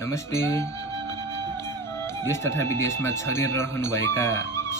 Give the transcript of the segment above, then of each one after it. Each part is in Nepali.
नमस्ते। देश तथा विदेशमा छरिएर रहनुभएका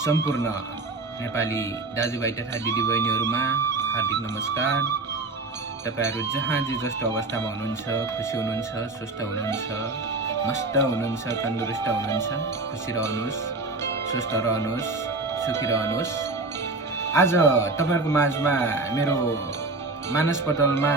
सम्पूर्ण नेपाली दाजुभाइ तथा दिदीबहिनीहरूमा हार्दिक नमस्कार। तपाईहरु जहाँ जे जस्तो अवस्थामा हुनुहुन्छ, खुसी हुनुहुन्छ, स्वस्थ हुनुहुन्छ, मस्त हुनुहुन्छ, तन्दुरुस्त हुनुहुन्छ, खुसी रहनुहोस्, स्वस्थ रहनुहोस्, सुखी रहनुहोस्। आज तपाईहरुको माझमा मेरो मानसपटलमा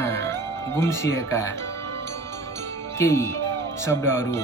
गुम्सिएका केही शब्दहरू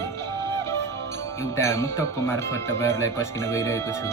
एउटा मुक्तकको मार्फत तपाईहरुलाई पस्किन गइरहेको छु।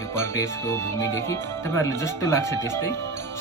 यो परदेशको भूमिदेखि तपाईहरुले जस्तो लाग्छ त्यस्तै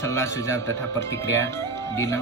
सल्लाह सुझाव तथा प्रतिक्रिया दिन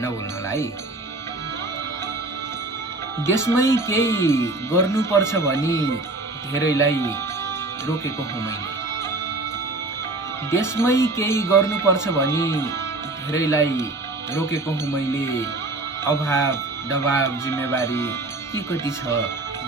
नभुल्नुहोला है। देशमै केही गर्नुपर्छ भनी धेरैलाई रोकेको हुँ मैले। देशमै केही गर्नुपर्छ भनी धेरैलाई रोकेको हुँ मैले। अभाव दबाव जिम्मेवारी के कति छ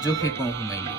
जोखेको हुँ मैले।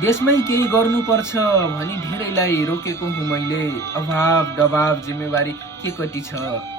देशमै केही गर्नुपर्छ भनी धेरैलाई रोकेको हुँ मैले। अभाव दबाव जिम्मेवारी के कति छ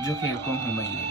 जोखेको हुँ मैले।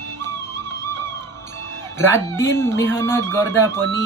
रात दिन मेहनत गर्दा पनि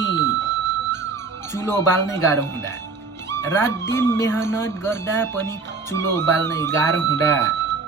चुलो बाल्नै गाह्रो हुँदा, रात दिन मेहनत गर्दा पनि चुलो बाल्नै गाह्रो हुँदा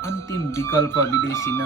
अन्तिम विकल्प विदेशी न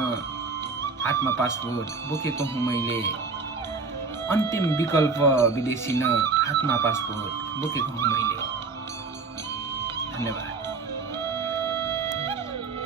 हातमा पासपोर्ट बोकेको हुँ मैले। अन्तिम विकल्प विदेशी न हातमा पासपोर्ट बोकेको हुँ मैले। धन्यवाद।